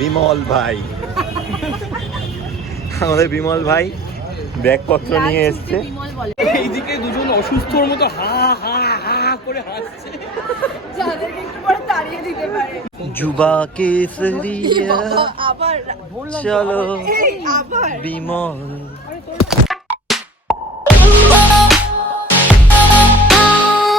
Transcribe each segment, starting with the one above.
বিমল ভাই। আমাদের বিমল ভাই ব্যাগপত্র নিয়ে এসছে। এইদিকে দুজন অসুস্থর মতো হা হা হা করে হাসছে। যাদেরকে একটু পরে তাড়িয়ে দিতে পারে। যুবা কেসরিয়া আবার চলো আবার Bimal.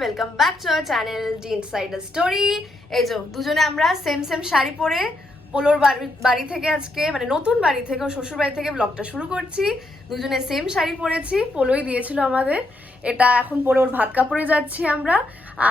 Welcome back to our channel D insider story. এই যে দুজনে আমরা সেম শাড়ি পরে পোলোর বাড়ি থেকে আজকে মানে নতুন বাড়ি থেকে শ্বশুর বাড়ি থেকে ব্লগটা শুরু করছি। দুজনে সেম শাড়ি পরেছি, পোলোই দিয়েছিল আমাদের। এটা এখন পরে ওর ভাত কাপড়ে যাচ্ছি আমরা।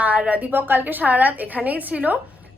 আর দীপক কালকে সারা রাত এখানেই ছিল,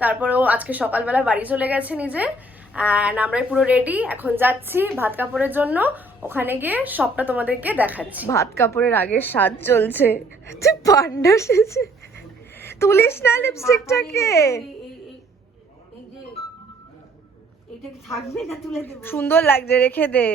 তারপরেও আজকে সকালবেলা বাড়ি চলে গেছে নিজে। অ্যান্ড আমরাই পুরো রেডি, এখন যাচ্ছি ভাত কাপড়ের জন্য। ওখানে গিয়ে সবটা তোমাদেরকে দেখাচ্ছি। ভাত কাপড়ের আগে সাজ চলছে। তুই পান্ডা সেজে তুলিস না লিপস্টিকটাকে। সুন্দর লাগছে, রেখে দে।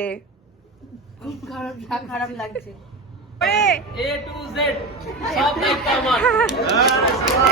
খারাপ লাগছে।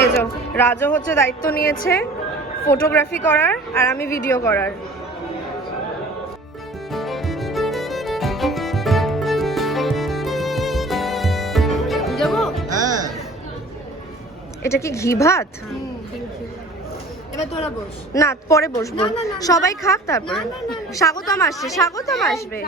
এই যে রাজু হচ্ছে দায়িত্ব নিয়েছে ফটোগ্রাফি করার আর আমি ভিডিও করার। এটা কি ঘি ভাত? এবার তোরা বস। না পরে বসবো, সবাই খাক তারপরে। স্বাগতম আসছে, স্বাগতম আসবে,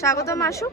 স্বাগতম আসুক।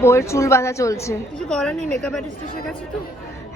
বউয়ের চুল বাঁধা চলছে। কিছু করার নেই, মেকআপ আর্টিস্ট এসে গেছে তো।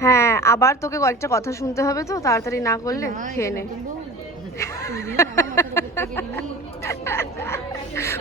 হ্যাঁ, আবার তোকে কয়েকটা কথা শুনতে হবে তো, তাড়াতাড়ি না করলে খেয়ে নে।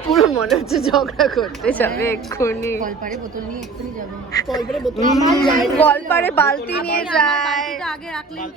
পুরো মনে হচ্ছে ঝগড়া করতে যাবে এক্ষুনি। কলপারে বোতল নিয়ে এক্ষুনি যাবে। কলপারে বালতি নিয়ে যায়,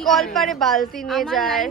কলপারে বালতি নিয়ে যায়।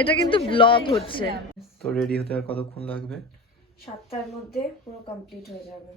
এটা কিন্তু ব্লগ হচ্ছে। তো রেডি হতে আর কতক্ষণ লাগবে? 7টার মধ্যে পুরো কমপ্লিট হয়ে যাবে।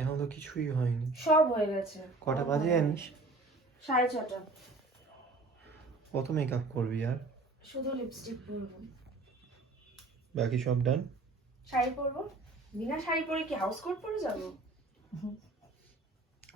এখন তো কিছুই হয়নি। সব হয়ে গেছে। কটা বাজে জানিস? 6:30। কত মেকআপ করবি আর? শুধু লিপস্টিক পরবো, বাকি সব ডান। শাড়ি পরবো, বিনা শাড়ি পরে কি হাউস কোট পরে যাবো?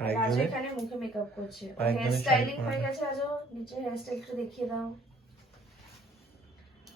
আর রাজু একজনের এখানে মুখে মেকআপ করছে, আর হেয়ার একজনের স্টাইলিং শাড়ি হয়ে গেছে। রাজু নিচে হেয়ার স্টাইল একটু দেখিয়ে দাও।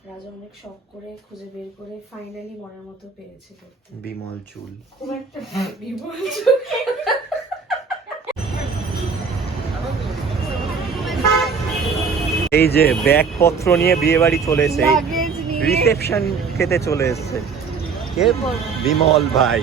রাজু অনেক শখ করে খুঁজে বের করে ফাইনালি মনের মতো পেয়েছে করতে। বিমল চুল, খুব একটা বিমল চুল। এই যে ব্যাগপত্র নিয়ে বিয়ে বাড়ি চলে এসে রিসেপশন খেতে চলে এসছে কে? বিমল ভাই।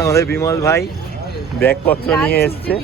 আমাদের বিমল ভাই ব্যাগপত্র নিয়ে এসছে।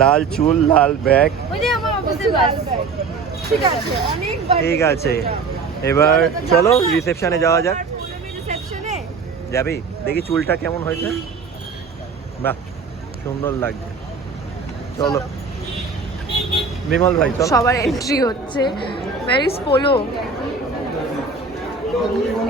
লাল চুল, লাল ব্যাগ। ঠিক আছে, এবার চলো রিসেপশনে যাওয়া যাক। যাবি? দেখি চুলটা কেমন হয়েছে। বাহ, সুন্দর লাগছে। চলো বিমল ভাই, চলো। সবার এন্ট্রি হচ্ছে। Very polo.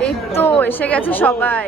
এই তো এসে গেছে সবাই।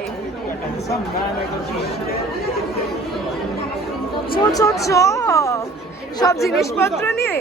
চো চো চো, সব জিনিসপত্র নিয়ে।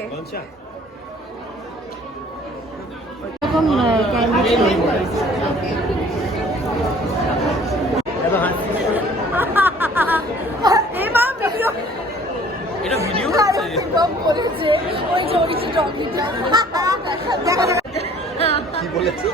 এটা ভিডিও বলেছে ওই যে ওই যে ডগিটা কি বলেছে?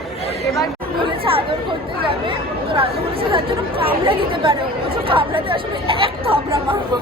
এবার বলেছে আদর করতে যাবে, তো রাজু বলেছে তার জন্য কামড়া দিতে পারে। বলছে কামড়াতে আসবে এক থাপড়া মারবো,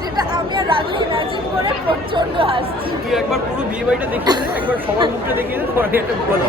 যেটা আমি আর রাজু ইমাজিন করে প্রচন্ড হাসছি। তুই একবার পুরো বিয়ে বাড়িটা দেখিয়ে দে, একবার সবার মুখটা দেখিয়ে দে, পরে একটা বলা।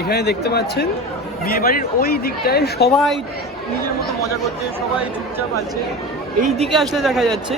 এখানে দেখতে পাচ্ছেন বিয়ে বাড়ির ওই দিকটায় সবাই নিজের মতো মজা করছে, সবাই চুপচাপ আছে। এই দিকে আসলে দেখা যাচ্ছে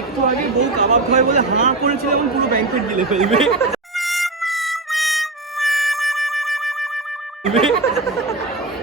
একটু আগে বউ কাবাব খায় বলে হাঁ করেছিল এবং পুরো ব্যাংকেট গিলে ফেলবে।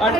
আর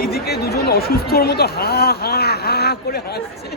এইদিকে দুজন অসুস্থর মতো হা হা হা করে হাসছে।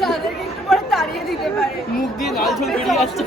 যাদেরকে একটু পরে তাড়িয়ে দিতে পারে। মুখ দিয়ে লাল ঝোল বেরিয়ে আসছে।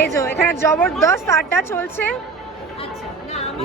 এই যে এখানে জবরদস্ত আড্ডা চলছে।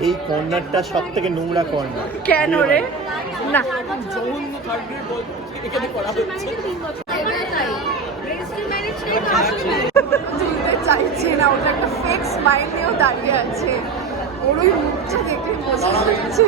এই কর্নারটা সব থেকে নোংরা কর্নার। কেন রে? না জঘন্য থার্ড গ্রেড বল এখানে করা হচ্ছে। চলতে চাইছে না, ওটা একটা ফেক স্মাইল নিয়েও দাঁড়িয়ে আছে, ওর ওই মুখটা দেখে বোঝা যাচ্ছে।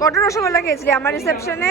কত রসগোল্লা খেয়েছিলি আমার রিসেপশনে?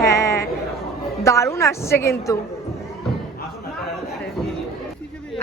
হ্যাঁ দারুণ আসছে কিন্তু।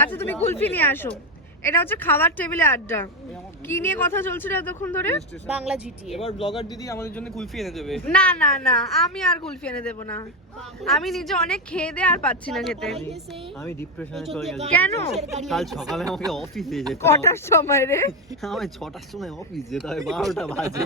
আচ্ছা তুমি কুলফি নিয়ে আসো। এটা হচ্ছে খাবার টেবিলে আড্ডা। কি নিয়ে কথা চলছিল এতক্ষণ ধরে? বাংলা জিটি। এবার ব্লগার দিদি আমাদের জন্য কুলফি এনে দেবে। না না না, আমি আর কুলফি এনে দেবো না। আমি নিজে অনেক খেয়ে দে আর পাচ্ছি না খেতে। আমি ডিপ্রেশনে চলে গেছি। কেন? কাল সকালে আমাকে অফিসে যেতে হবে। কটার সময় রে? আমার 6টার সময় অফিস যেতে হবে, 12টা বাজে।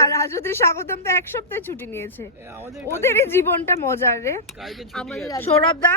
আর রাজুদের স্বাগতম তো এক সপ্তাহে ছুটি নিয়েছে। আমাদের ওদেরই জীবনটা মজার রে। কালকে ছুটি আছে। সৌরভ দা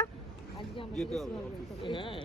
যেতে হবে অফিসে। হ্যাঁ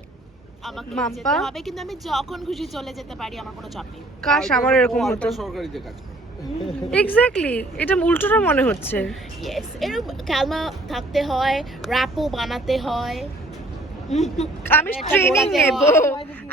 আমাকে মাম্পা? যেতে হবে, কিন্তু আমি যখন খুশি চলে যেতে পারি, আমার কোনো চাপ নেই। কাশ আমার এরকম হতো। সরকারিতে কাজ করে। এক্স্যাক্টলি, এটা উল্টোটা মনে হচ্ছে। ইয়েস, এরকম ক্যালমা থাকতে হয়, র্যাপও বানাতে হয়। আমি ট্রেনিং নেব,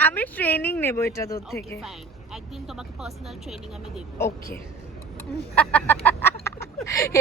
আমি ট্রেনিং নেব এটা তোর থেকে। Okay, fine. একদিন তোমাকে পার্সোনাল ট্রেনিং আমি দেব। ওকে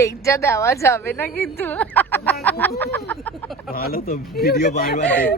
এইটা দেওয়া যাবে না কিন্তু। ভালো তো, ভিডিও বারবার দেখ।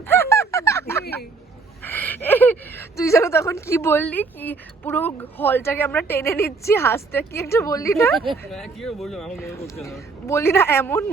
তুই যেন তখন কি বললি, কি পুরো হলটাকে আমরা টেনে নিচ্ছি হাসতে, কি একটা বললি না? হ্যাঁ কি বললাম আমার মনে পড়ছে না। বললি না এমন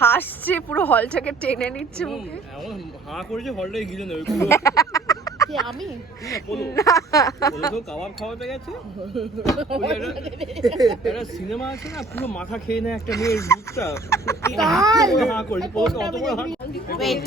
হাসছে পুরো হলটাকে টেনে নিচ্ছে মুখে। এমন হা করেছে হলটাই গিলে নেবে। কি আমি? বলো তো কাবাব খাওয়াতে গেছে। একটা সিনেমা আছে না, পুরো মাথা খেয়ে নেয় একটা মেয়ের মুখটা। হা করেছে পুরো অত বড় হা। ওয়েট,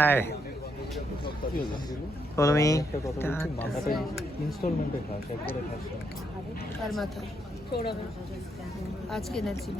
আয় follow me। আর মাথা আজকে নাচি।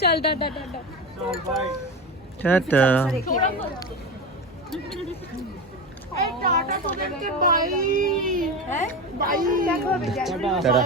চল টাটা টাটা। টাটা। এই টাটা তোদেরকে বাই। হ্যাঁ বাই। টাটা।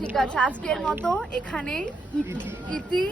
ঠিক আছে, আজকের মতো এখানেই ইতি।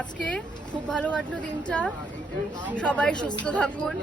আজকে খুব ভালো কাটলো দিনটা। সবাই সুস্থ থাকুন,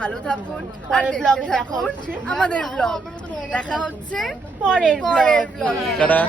ভালো থাকুন, আর পরের দেখতে ব্লগে দেখা থাকুন হচ্ছে। আমাদের ব্লগ। দেখা হচ্ছে পরের ব্লগে। টাটা।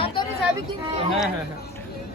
হ্যাঁ হ্যাঁ হ্যাঁ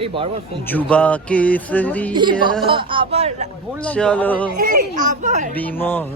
এই বারবার ফোন जुबा केसरिया আবার चलो এই আবার বিমল